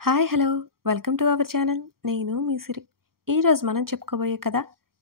Hi hello welcome to our channel. నేను మీ సిరి. ఈరోజు మనం చెప్పుకోబోయే కథ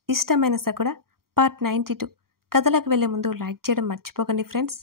ఇష్టమైన సకుడ పార్ట్ 92. కథలకు వెళ్ళే ముందు లైక్ చేయడం మర్చిపోకండి ఫ్రెండ్స్.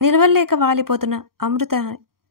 నిలవలేక వాలిపోతున్న అమృత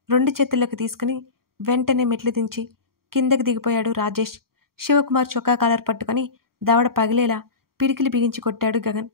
రెండు చేతుల్లోకి తీసుకుని వెంటనే మెట్లు దించి కిందకి దిగిపోయాడు రాజేష్. శివకుమార్ చొక్కా కాలర్ పట్టుకొని దవడ పగిలేలా పిడికిలి బిగించి కొట్టాడు గగన్.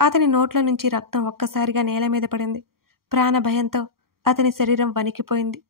అతని నోట్ల నుంచి రక్తం ఒక్కసారిగా నేల మీద పడింది. ప్రాణ భయంతో అతని శరీరం వణికిపోయింది.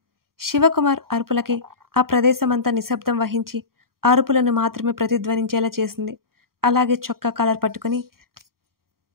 శివకుమార్ అరుపులకి ఆ ప్రదేశమంతా నిశ్శబ్దం వహించి అరుపులను మాత్రమే ప్రతిధ్వనించేలా చేసింది. అలాగే చొక్కా కాలర్ పట్టుకుని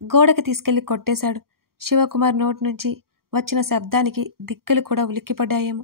గోడకి తీసుకెళ్లి కొట్టేశాడు. శివకుమార్ నోటి నుంచి వచ్చిన శబ్దానికి దిక్కులు కూడా ఉలిక్కిపడ్డాయేమో.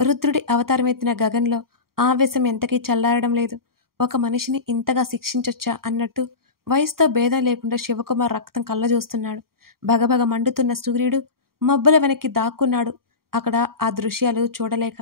రుద్రుడి అవతారమెత్తిన గగన్లో ఆవేశం ఎంతకీ చల్లారడం లేదు. ఒక మనిషిని ఇంతగా శిక్షించొచ్చా అన్నట్టు వయసుతో భేదం లేకుండా శివకుమార్ రక్తం కళ్ళజూస్తున్నాడు. భగభగ మండుతున్న సూర్యుడు మబ్బుల వెనక్కి దాక్కున్నాడు. అక్కడ ఆ దృశ్యాలు చూడలేక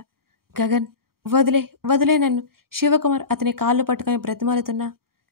గగన్ వదిలే వదిలే నన్ను. శివకుమార్ అతని కాళ్ళు పట్టుకుని బ్రతిమాలుతున్నా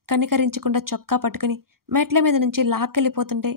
కనికరించకుండా చొక్కా పట్టుకుని మెట్ల మీద నుంచి లాక్కెళ్ళిపోతుంటే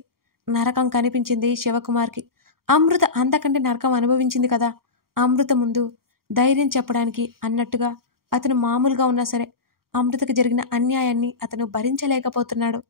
నరకం కనిపించింది శివకుమార్కి. అమృత అంతకంటే నరకం అనుభవించింది కదా. అమృత ముందు ధైర్యం చెప్పడానికి అన్నట్టుగా అతను మామూలుగా ఉన్నా సరే అమృతకు జరిగిన అన్యాయాన్ని అతను భరించలేకపోతున్నాడు.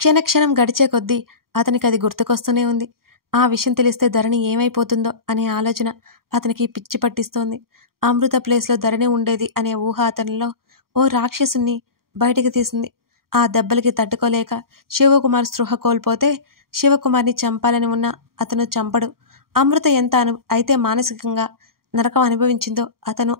క్షణక్షణం గడిచే కొద్దీ అతనికి అది గుర్తుకొస్తూనే ఉంది. ఆ విషయం తెలిస్తే ధరణి ఏమైపోతుందో అనే ఆలోచన అతనికి పిచ్చి పట్టిస్తోంది. అమృత ప్లేస్లో ధరణి ఉండేది అనే ఊహ అతనిలో ఓ రాక్షసుని బయటికి తీసింది. ఆ దెబ్బలకి తట్టుకోలేక శివకుమార్ స్పృహ కోల్పోతే శివకుమార్ని చంపాలని ఉన్న అతను చంపడు. అమృత ఎంత అయితే మానసికంగా నరకం అనుభవించిందో అతను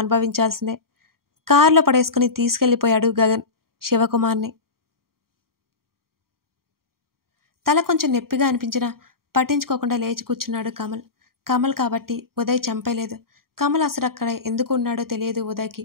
అనుభవించాల్సిందే. కారులో పడేసుకుని తీసుకెళ్లిపోయాడు గగన్ శివకుమార్ని. తల కొంచెం నొప్పిగా అనిపించినా పట్టించుకోకుండా లేచి కూర్చున్నాడు కమల్. కమల్ కాబట్టి ఉదయ్ చంపలేదు. కమల్ అసలు అక్కడ ఎందుకు ఉన్నాడో తెలియదు ఉదయ్కి.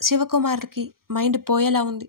శివకుమార్కి మైండ్ పోయేలా ఉంది.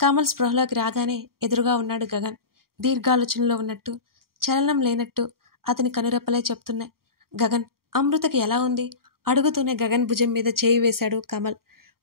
కమల్ స్పృహలోకి రాగానే ఎదురుగా ఉన్నాడు గగన్. దీర్ఘాలోచనలో ఉన్నట్టు చలనం లేనట్టు అతని కనురెప్పలే చెప్తున్నాయి. గగన్, అమృతకి ఎలా ఉంది అడుగుతూనే గగన్ భుజం మీద చేయి వేశాడు కమల్.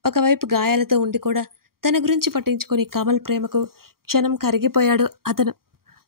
ఒకవైపు గాయాలతో ఉండి కూడా తన గురించి పట్టించుకుని కమల్ ప్రేమకు క్షణం కరిగిపోయాడు అతను.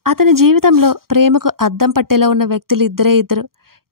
అతని జీవితంలో ప్రేమకు అద్దం పట్టేలా ఉన్న వ్యక్తులు ఇద్దరే ఇద్దరు.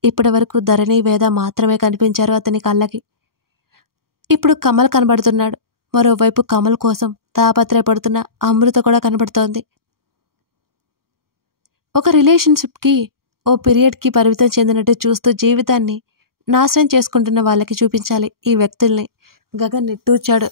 ఇప్పటి వరకు ధరణి, వేద మాత్రమే కనిపించారు అతని కళ్ళకి. ఇప్పుడు కమల్ కనబడుతున్నాడు. మరోవైపు కమల్ కోసం తాపత్రయపడుతున్న అమృత కూడా కనబడుతోంది. ఒక రిలేషన్షిప్కి ఓ పీరియడ్కి పరిమితం చెందినట్టు చూస్తూ జీవితాన్ని నాశనం చేసుకుంటున్న వాళ్ళకి చూపించాలి ఈ వ్యక్తుల్ని. గగన్ నిట్టూర్చాడు.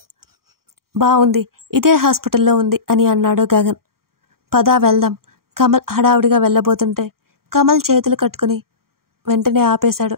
బాగుంది, ఇదే హాస్పిటల్లో ఉంది అని అన్నాడు గగన్. పదా వెళ్దాం. కమల్ హడావుడిగా వెళ్ళబోతుంటే కమల్ చేతులు కట్టుకుని వెంటనే ఆపేశాడు.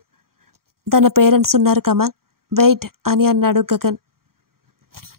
తన పేరెంట్స్ ఉన్నారు కమల్, వెయిట్ అని అన్నాడు గగన్.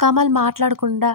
కమల్ మాట్లాడకుండా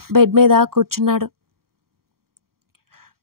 బెడ్ మీద కూర్చున్నాడు.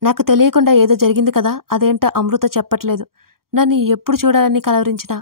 నాకు తెలియకుండా ఏదో జరిగింది కదా, అదేంటో అమృత చెప్పట్లేదు. నన్ను ఎప్పుడు చూడాలని కలవరించినా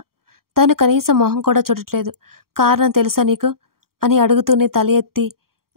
తను కనీసం మొహం కూడా చూడట్లేదు. కారణం తెలుసా నీకు అని అడుగుతూనే తల ఎత్తి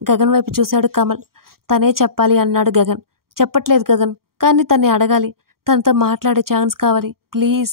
గగన్ వైపు చూశాడు కమల్. తనే చెప్పాలి అన్నాడు గగన్. చెప్పట్లేదు గగన్, కానీ తన్ని అడగాలి. తనతో మాట్లాడే ఛాన్స్ కావాలి ప్లీజ్.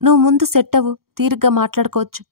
నువ్వు ముందు సెట్ అవ్వు, తీరిగ్గా మాట్లాడుకోవచ్చు.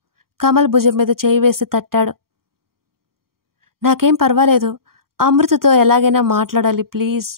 కమల్ భుజం మీద చేయి వేసి తట్టాడు. నాకేం పర్వాలేదు, అమృతతో ఎలాగైనా మాట్లాడాలి ప్లీజ్.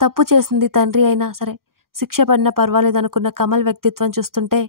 తప్పు చేసింది తండ్రి అయినా సరే శిక్ష పడినా పర్వాలేదు అనుకున్న కమల్ వ్యక్తిత్వం చూస్తుంటే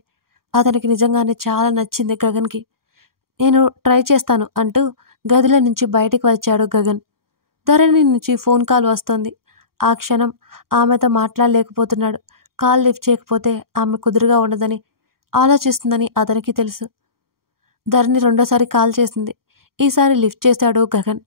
అతనికి నిజంగానే చాలా నచ్చింది గగన్కి. నేను ట్రై చేస్తాను అంటూ గదిలో నుంచి బయటికి వచ్చాడు గగన్. ధరణి నుంచి ఫోన్ కాల్ వస్తోంది. ఆ క్షణం ఆమెతో మాట్లాడలేకపోతున్నాడు. కాల్ లిఫ్ట్ చేయకపోతే ఆమె కుదురుగా ఉండదని ఆలోచిస్తుందని అతనికి తెలుసు. ధరణి రెండోసారి కాల్ చేసింది. ఈసారి లిఫ్ట్ చేశాడు గగన్.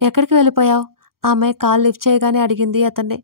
ఎక్కడికి వెళ్ళిపోయావు? ఆమె కాల్ లిఫ్ట్ చేయగానే అడిగింది అతన్ని.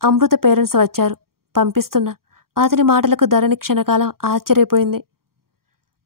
అమృత పేరెంట్స్ వచ్చారు, పంపిస్తున్నా. అతని మాటలకు ధరణి క్షణకాలం ఆశ్చర్యపోయింది.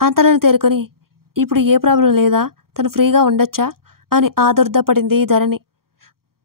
అంతలోనే తేరుకొని ఇప్పుడు ఏ ప్రాబ్లం లేదా, తను ఫ్రీగా ఉండొచ్చా అని ఆదుర్దాపడింది ధరణి.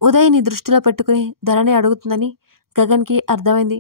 ఉదయ్ని దృష్టిలో పెట్టుకుని ధరణి అడుగుతుందని గగన్కి అర్థమైంది.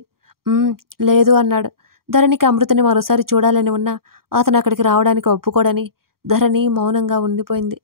లేదు అన్నాడు. ధరణికి అమృతని మరోసారి చూడాలని ఉన్నా అతను అక్కడికి రావడానికి ఒప్పుకోడని ధరణి మౌనంగా ఉండిపోయింది.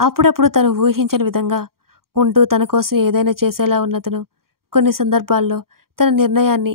అప్పుడప్పుడు తను ఊహించని విధంగా ఉంటూ తన కోసం ఏదైనా చేసేలా ఉన్నతను కొన్ని సందర్భాల్లో తన నిర్ణయాన్ని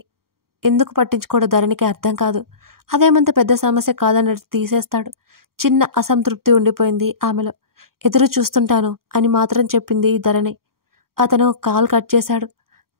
ఎందుకు పట్టించుకోవడం ధరణికి అర్థం కాదు. అదేమంత పెద్ద సమస్య కాదన్నట్టు తీసేస్తాడు. చిన్న అసంతృప్తి ఉండిపోయింది ఆమెలో. ఎదురు చూస్తుంటాను అని మాత్రం చెప్పింది ధరణి. అతను కాల్ కట్ చేశాడు.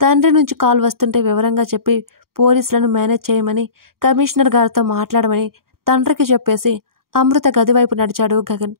తండ్రి నుంచి కాల్ వస్తుంటే వివరంగా చెప్పి పోలీసులను మేనేజ్ చేయమని కమిషనర్ గారితో మాట్లాడమని తండ్రికి చెప్పేసి అమృత గది వైపు నడిచాడు గగన్.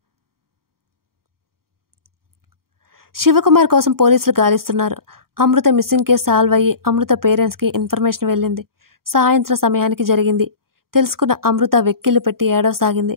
శివకుమార్ కోసం పోలీసులు గాలిస్తున్నారు. అమృత మిస్సింగ్ కేసు సాల్వ్ అయ్యి అమృత పేరెంట్స్కి ఇన్ఫర్మేషన్ వెళ్ళింది. సాయంత్రం సమయానికి జరిగింది తెలుసుకున్న అమృత వెక్కిళ్ళు పెట్టి ఏడవసాగింది.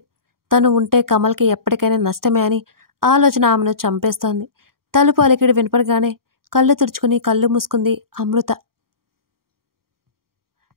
తను ఉంటే కమల్కి ఎప్పటికైనా నష్టమే అని ఆలోచన ఆమెను చంపేస్తోంది. తలుపు అలికిడి వినపడగానే కళ్ళు తుడుచుకుని కళ్ళు మూసుకుంది అమృత.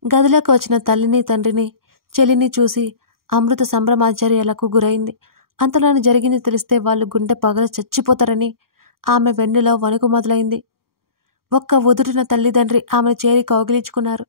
గదిలోకి వచ్చిన తల్లిని, తండ్రిని, చెల్లిని చూసి అమృత సంభ్రమాశ్చర్యాలకు గురైంది. అంతలోనే జరిగింది తెలిస్తే వాళ్ళు గుండె పగలు చచ్చిపోతారని ఆమె వెన్నులో వణుకు మొదలైంది. ఒక్క ఉదుటిన తల్లిదండ్రి ఆమెను చేరి కౌగిలించుకున్నారు.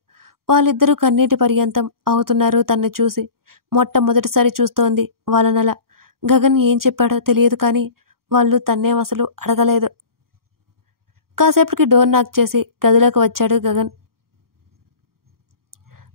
వాళ్ళిద్దరూ కన్నీటి పర్యంతం అవుతున్నారు తన్ని చూసి. మొట్టమొదటిసారి చూస్తోంది వాళ్ళనలా. గగన్ ఏం చెప్పాడో తెలియదు కానీ వాళ్ళు తన్నేం అసలు అడగలేదు. కాసేపటికి డోర్ నాక్ చేసి గదిలోకి వచ్చాడు గగన్.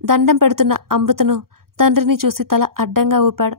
దండం పెడుతున్న అమృతను, తండ్రిని చూసి తల అడ్డంగా ఊపాడు.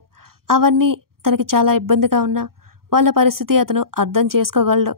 అవన్నీ తనకి చాలా ఇబ్బందిగా ఉన్నా వాళ్ళ పరిస్థితి అతను అర్థం చేసుకోగలడు.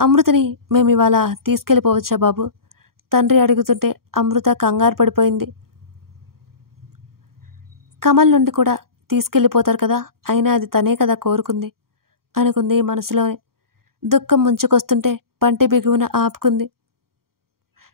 అమృతని మేము ఇవాళ తీసుకెళ్ళిపోవచ్చా బాబు? తండ్రి అడుగుతుంటే అమృత కంగారు పడిపోయింది. కమల్ నుండి కూడా తీసుకెళ్ళిపోతారు కదా, అయినా అది తనే కదా కోరుకుంది అనుకుంది మనసులోనే. దుఃఖం ముంచుకొస్తుంటే పంటి బిగువున ఆపుకుంది.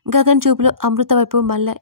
గగన్ చూపులు అమృత వైపు మళ్ళాయి.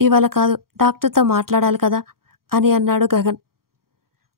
ఇవాళ కాదు, డాక్టర్తో మాట్లాడాలి కదా అని అన్నాడు గగన్.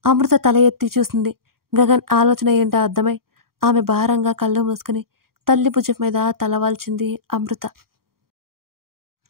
అమృత తల ఎత్తి చూసింది. గగన్ ఆలోచన ఏంటో అర్థమై ఆమె భారంగా కళ్ళు మూసుకుని తల్లి భుజం మీద తలవాల్చింది అమృత.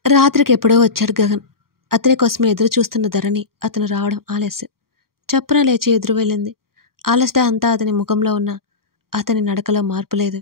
రాత్రికి ఎప్పుడో వచ్చాడు గగన్. అతని కోసమే ఎదురు చూస్తున్న ధరణి అతను రావడం ఆలస్యం. చప్పున లేచి ఎదురు వెళ్ళింది. ఆలస్య అంతా అతని ముఖంలో ఉన్న అతని నడకలో మార్పు లేదు.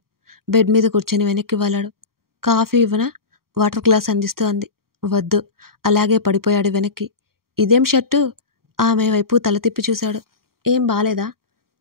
బెడ్ మీద కూర్చొని వెనక్కి వాలాడు. కాఫీ ఇవ్వనా? వాటర్ గ్లాస్ అందిస్తూ అంది. వద్దు, అలాగే పడిపోయాడు వెనక్కి. ఇదేం షర్టు? ఆమె వైపు తల తిప్పి చూశాడు. ఏం బాలేదా?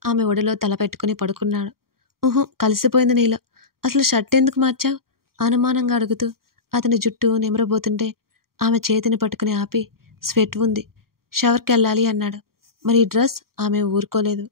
ఆమె ఒడిలో తల పెట్టుకుని పడుకున్నాడు. కలిసిపోయింది నీలో. అసలు షర్ట్ ఎందుకు మార్చావు? అనుమానంగా అడుగుతూ అతని జుట్టు నిమరబోతుంటే ఆమె చేతిని పట్టుకుని ఆపి, స్వెట్ ఉంది, షవర్కి వెళ్ళాలి అన్నాడు. మరి ఈ డ్రెస్? ఆమె ఊరుకోలేదు.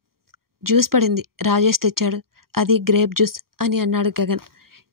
జ్యూస్ పడింది, రాజేష్ తెచ్చాడు, అది గ్రేప్ జ్యూస్ అని అన్నాడు గగన్.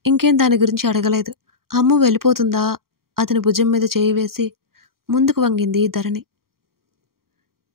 ఇంకేం దాని గురించి అడగలేదు. అమ్ము వెళ్ళిపోతుందా? అతని భుజం మీద చేయి వేసి ముందుకు వంగింది ధరణి.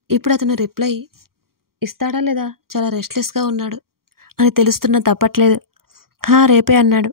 ఇప్పుడు అతను రిప్లై ఇస్తాడా లేదా? చాలా రెస్ట్లెస్గా ఉన్నాడు అని తెలుస్తున్నా తప్పట్లేదు. రేపే అన్నాడు.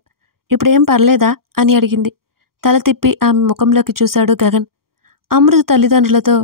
ఇప్పుడేం పర్లేదా అని అడిగింది. తల తిప్పి ఆమె ముఖంలోకి చూశాడు గగన్. అమృత తల్లిదండ్రులతో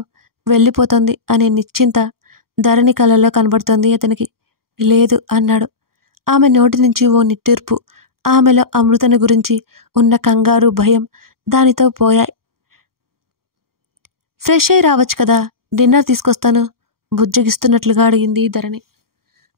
వెళ్ళిపోతుంది అనే నిశ్చింత ధరణి కళ్ళల్లో కనబడుతోంది అతనికి. లేదు అన్నాడు. ఆమె నోటి నుంచి ఓ నిట్టూర్పు. ఆమెలో అమృతని గురించి ఉన్న కంగారు, భయం దానితో పోయాయి. ఫ్రెష్ అయి రావచ్చు కదా, డిన్నర్ తీసుకొస్తాను బుజ్జగిస్తున్నట్లుగా అడిగింది ధరణి.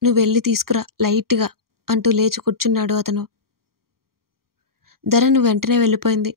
నువ్వు వెళ్ళి తీసుకురా లైట్గా అంటూ లేచి కూర్చున్నాడు అతను. ధరణి వెంటనే వెళ్ళిపోయింది.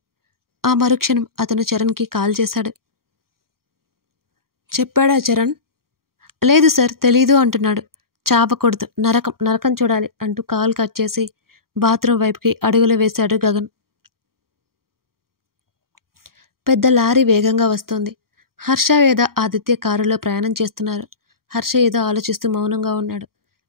ఆ మరుక్షణం అతను చరణ్కి కాల్ చేశాడు. చెప్పాడా చరణ్? లేదు సార్, తెలీదు అంటున్నాడు. చాపకూడదు, నరకం నరకం చూడాలి అంటూ కాల్ కట్ చేసి బాత్రూమ్ వైపుకి అడుగులు వేశాడు గగన్. పెద్ద లారీ వేగంగా వస్తోంది. హర్ష, వేద, ఆదిత్య కారులో ప్రయాణం చేస్తున్నారు. హర్ష ఏదో ఆలోచిస్తూ మౌనంగా ఉన్నాడు.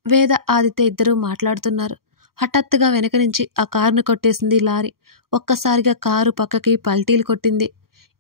వేద, ఆదిత్య ఇద్దరూ మాట్లాడుతున్నారు. హఠాత్తుగా వెనక నుంచి ఆ కారును కొట్టేసింది లారీ. ఒక్కసారిగా కారు పక్కకి పల్టీలు కొట్టింది.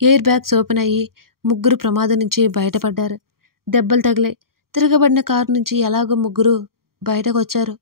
ఎయిర్ బ్యాగ్స్ ఓపెన్ అయ్యి ముగ్గురు ప్రమాదం నుంచి బయటపడ్డారు. దెబ్బలు తగిలే తిరగబడిన కారు నుంచి ఎలాగో ముగ్గురు బయటకు వచ్చారు.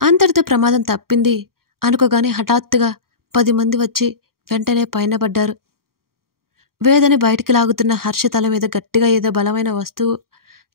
అంతటితో ప్రమాదం తప్పింది అనుకోగానే హఠాత్తుగా 10 మంది వచ్చి వెంటనే పైన పడ్డారు. వేదని బయటికి లాగుతున్న హర్ష తల మీద గట్టిగా ఏదో బలమైన వస్తువు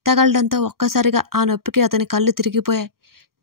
తగలడంతో ఒక్కసారిగా ఆ నొప్పికి అతని కళ్ళు తిరిగిపోయాయి.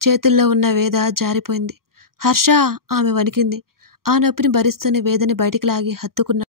చేతుల్లో ఉన్న వేద జారిపోయింది. హర్ష! ఆమె వణికింది. ఆ నొప్పిని భరిస్తూనే వేదని బయటికి లాగి హత్తుకున్న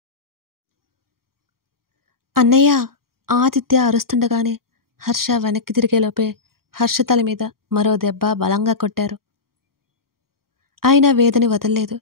అన్నయ్య! ఆదిత్య అరుస్తుండగానే హర్ష వెనక్కి తిరిగేలోపే హర్ష తల మీద మరో దెబ్బ బలంగా కొట్టారు. అయినా వేదని వదల్లేదు.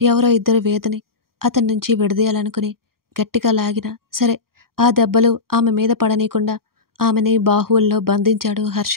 ఎవరో ఇద్దరు వేదని అతని నుంచి విడదీయాలనుకుని గట్టిగా లాగినా సరే ఆ దెబ్బలు ఆమె మీద పడనీయకుండా ఆమెని బాహువుల్లో బంధించాడు హర్ష.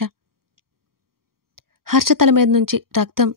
హర్ష తల మీద నుంచి రక్తం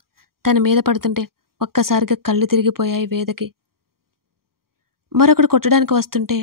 తన మీద పడుతుంటే ఒక్కసారిగా కళ్ళు తిరిగిపోయాయి వేదకి. మరొకడు కొట్టడానికి వస్తుంటే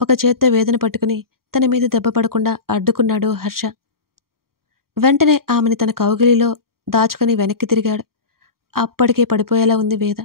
ఒక చేత్తో వేదన పట్టుకుని తన మీద దెబ్బ పడకుండా అడ్డుకున్నాడు హర్ష. వెంటనే ఆమెని తన కౌగిలిలో దాచుకుని వెనక్కి తిరిగాడు. అప్పటికే పడిపోయేలా ఉంది వేద.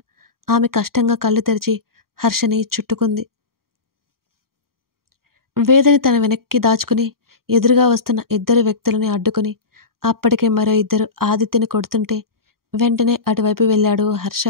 ఆమె కష్టంగా కళ్ళు తెరిచి హర్షని చుట్టుకుంది. వేదని తన వెనక్కి దాచుకుని ఎదురుగా వస్తున్న ఇద్దరు వ్యక్తులని అడ్డుకుని అప్పటికే మరో ఇద్దరు ఆదిత్యని కొడుతుంటే వెంటనే అటువైపు వెళ్ళాడు హర్ష.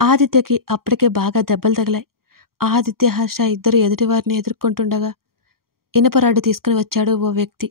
ఆదిత్యకి అప్పటికే బాగా దెబ్బలు తగిలాయి. ఆదిత్య, హర్ష ఇద్దరు ఎదుటివారిని ఎదుర్కొంటుండగా ఇనపరాడు తీసుకుని వచ్చాడు ఓ వ్యక్తి.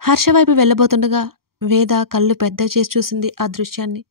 హర్ష వైపు వెళ్ళబోతుండగా వేద కళ్ళు పెద్ద చేసి చూసింది ఆ దృశ్యాన్ని.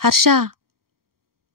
హర్ష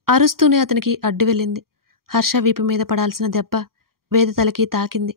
అరుస్తూనే అతనికి అడ్డు వెళ్ళింది. హర్ష వీపు మీద పడాల్సిన దెబ్బ వేద తలకి తాకింది.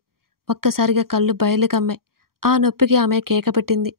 ఒక్కసారిగా కళ్ళు బయలు కమ్మాయి. ఆ నొప్పికి ఆమె కేక పెట్టింది.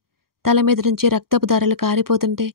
తల మీద నుంచి రక్తపు ధారలు కారిపోతుంటే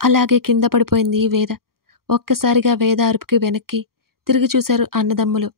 అలాగే కింద పడిపోయింది వేద. ఒక్కసారిగా వేద అరుపుకి వెనక్కి తిరిగి చూశారు అన్నదమ్ములు.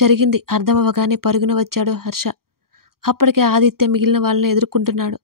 జరిగింది అర్థమవగానే పరుగున వచ్చాడు హర్ష. అప్పటికే ఆదిత్య మిగిలిన వాళ్ళని ఎదుర్కొంటున్నాడు.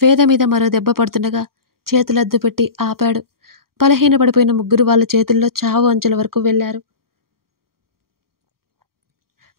వేద మీద మరో దెబ్బ పడుతుండగా చేతులద్దు పెట్టి ఆపాడు. బలహీనపడిపోయిన ముగ్గురు వాళ్ళ చేతుల్లో చావు అంచుల వరకు వెళ్లారు.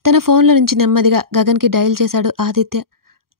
తన ఫోన్లో నుంచి నెమ్మదిగా గగన్కి డయల్ చేశాడు ఆదిత్య.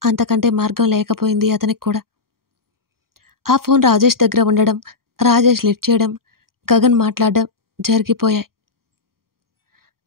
అంతకంటే మార్గం లేకపోయింది అతనికి కూడా. ఆ ఫోన్ రాజేష్ దగ్గర ఉండడం, రాజేష్ లిఫ్ట్ చేయడం, గగన్ మాట్లాడడం జరిగిపోయాయి.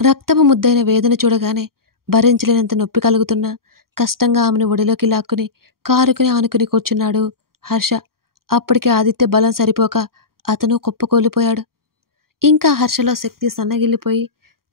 రక్తపు ముద్దైన వేదన చూడగానే భరించలేనంత నొప్పి కలుగుతున్నా కష్టంగా ఆమెను ఒడిలోకి లాక్కుని కారుకుని ఆనుకుని కూర్చున్నాడు హర్ష. అప్పటికే ఆదిత్య బలం సరిపోక అతను కుప్పకూలిపోయాడు. ఇంకా హర్షలో శక్తి సన్నగిల్లిపోయి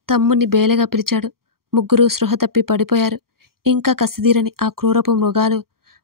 తమ్ముణ్ణి బేలగా పిలిచాడు. ముగ్గురు స్పృహ తప్పి పడిపోయారు. ఇంకా కసిదీరని ఆ క్రూరపు మృగాలు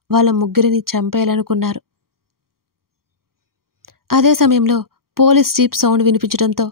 వాళ్ళ ముగ్గురిని చంపేయాలనుకున్నారు. అదే సమయంలో పోలీస్ జీప్ సౌండ్ వినిపించడంతో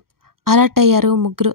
అలర్ట్ అయ్యారు ముగ్గురు.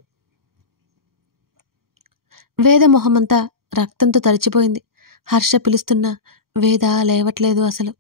వేద మొహమంతా రక్తంతో తడిచిపోయింది. హర్ష పిలుస్తున్నా వేద లేవట్లేదు అసలు.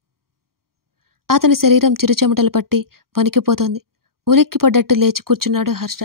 అతని శరీరం చిరుచెమటలు పట్టి వణికిపోతోంది. ఉలిక్కిపడ్డట్టు లేచి కూర్చున్నాడు హర్ష.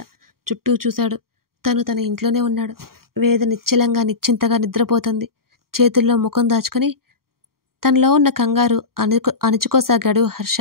చుట్టూ చూశాడు. తను తన ఇంట్లోనే ఉన్నాడు. వేద నిశ్చలంగా నిశ్చింతగా నిద్రపోతుంది. చేతుల్లో ముఖం దాచుకుని తనలో ఉన్న కంగారు అణుచుకోసాగాడు హర్ష.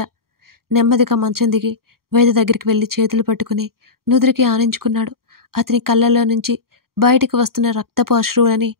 నెమ్మదిగా మంచం దిగి వేద దగ్గరికి వెళ్ళి చేతులు పట్టుకుని నుదురికి ఆనించుకున్నాడు. అతని కళ్ళల్లో నుంచి బయటికి వస్తున్న రక్తపు అశ్రువులని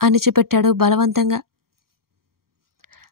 అణిచిపెట్టాడు బలవంతంగా.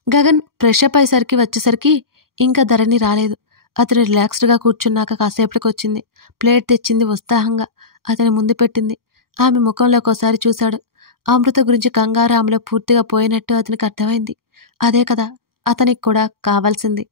గగన్ ఫ్రెషప్ అయ్యేసరికి వచ్చేసరికి ఇంకా ధరణి రాలేదు. అతను రిలాక్స్డ్గా కూర్చున్నాక కాసేపటికి వచ్చింది. ప్లేట్ తెచ్చింది ఉత్సాహంగా అతని ముందు పెట్టింది. ఆమె ముఖంలోకి ఒకసారి చూశాడు. అమృత గురించి కంగారు ఆమెలో పూర్తిగా పోయినట్టు అతనికి అర్థమైంది. అదే కదా అతనికి కూడా కావాల్సింది.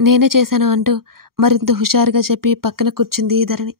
నేనే చేశాను అంటూ మరింత హుషారుగా చెప్పి పక్కన కూర్చుంది ధరణి.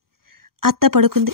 అత్త పడుకుంది.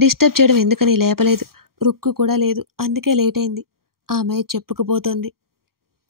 డిస్టర్బ్ చేయడం ఎందుకని లేపలేదు. రుక్కు కూడా లేదు. అందుకే లేట్ అయింది ఆమె చెప్పుకుపోతోంది.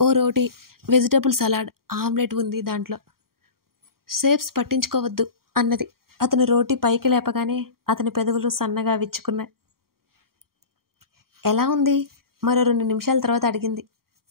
ఓ రోటీ, వెజిటబుల్ సలాడ్, ఆమ్లెట్ ఉంది దాంట్లో. సేప్స్ పట్టించుకోవద్దు అన్నది. అతను రోటీ పైకి లేపగానే అతని పెదవులు సన్నగా విచ్చుకున్నాయి. ఎలా ఉంది? మరో 2 నిమిషాల తర్వాత అడిగింది.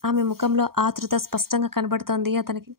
ఆమె ముఖంలో ఆతృత స్పష్టంగా కనబడుతోంది అతనికి.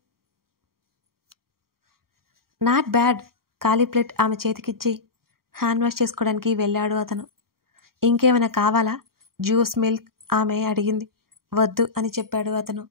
Not bad. ఖాళీ ప్లేట్ ఆమె చేతికిచ్చి హ్యాండ్ వాష్ చేసుకోవడానికి వెళ్ళాడు అతను. ఇంకేమైనా కావాలా? జ్యూస్, మిల్క్ ఆమె అడిగింది. వద్దు అని చెప్పాడు అతను.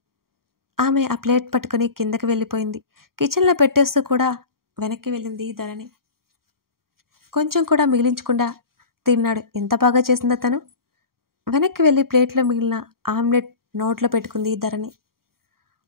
ఆమె ఆ ప్లేట్ పట్టుకుని కిందకి వెళ్ళిపోయింది. కిచెన్లో పెట్టేస్తూ కూడా వెనక్కి వెళ్ళింది ధరణి. కొంచెం కూడా మిగిలించకుండా తిన్నాడు. ఎంత బాగా చేసిందా తను. వెనక్కి వెళ్ళి ప్లేట్లో మిగిలిన ఆమ్లెట్ నోట్లో పెట్టుకుంది ధరణి.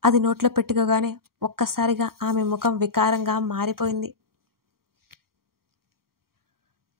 అది నోట్లో పెట్టుకోగానే ఒక్కసారిగా ఆమె ముఖం వికారంగా మారిపోయింది.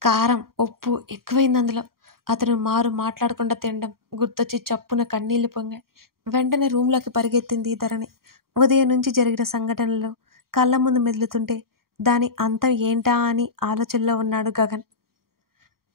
కారం, ఉప్పు ఎక్కువైంది అందులో. అతను మాట్లాడకుండా తినడం గుర్తొచ్చి చప్పున కన్నీళ్లు పొంగాయి. వెంటనే రూమ్లోకి పరిగెత్తింది ధరణి. ఉదయం నుంచి జరిగిన సంఘటనలు కళ్ళ ముందు మెదులుతుంటే దాని అంతం ఏంటా అని ఆలోచనలో ఉన్నాడు గగన్.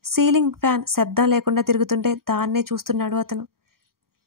సీలింగ్ ఫ్యాన్ శబ్దం లేకుండా తిరుగుతుంటే దాన్నే చూస్తున్నాడు అతను.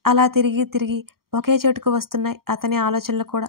అలా తిరిగి తిరిగి ఒకే చోటుకు వస్తున్నాయి అతని ఆలోచనలు కూడా.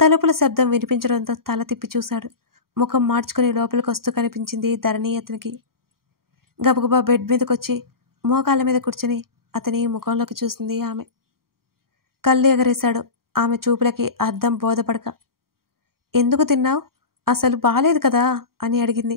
తలుపుల శబ్దం వినిపించడంతో తల తిప్పి చూశాడు. ముఖం మార్చుకుని లోపలికి వస్తూ కనిపించింది ధరణి అతనికి. గబగబా బెడ్ మీదకొచ్చి మోకాళ్ళ మీద కూర్చుని అతని ముఖంలోకి చూసింది ఆమె. కళ్ళు ఎగరేశాడు. ఆమె చూపులకి అర్థం బోధపడక. ఎందుకు తిన్నావు? అసలు బాలేదు కదా అని అడిగింది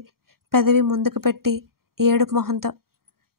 పెదవి ముందుకు పెట్టి ఏడుపు మొహంతో.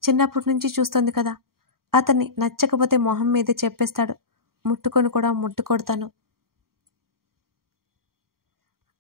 చిన్నప్పటి నుంచి చూస్తుంది కదా, అతన్ని నచ్చకపోతే మొహం మీదే చెప్పేస్తాడు. ముట్టుకొని కూడా ముట్టుకొడతాను.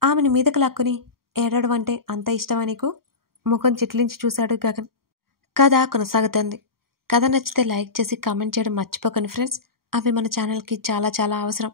ఆమెను మీదకు లాక్కుని ఏడవడం అంటే అంత ఇష్టమా నీకు? ముఖం చిట్లించి చూశాడు గగన్. కథ కొనసాగుతుంది. కథ నచ్చితే లైక్ చేసి కామెంట్ చేయడం మర్చిపోకండి ఫ్రెండ్స్. అవి మన ఛానల్కి చాలా చాలా అవసరం.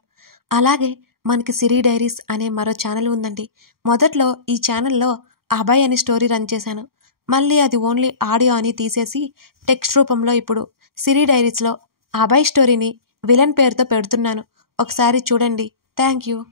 అలాగే మనకి సిరి డైరీస్ అనే మరో ఛానల్ ఉందండి. మొదట్లో ఈ ఛానల్లో అభయ్ అని స్టోరీ రన్ చేశాను. మళ్ళీ అది ఓన్లీ ఆడియో అని తీసేసి టెక్స్ట్ రూపంలో ఇప్పుడు సిరి డైరీస్లో అభయ్ స్టోరీని విలన్ పేరుతో పెడుతున్నాను. ఒకసారి చూడండి. Thank you.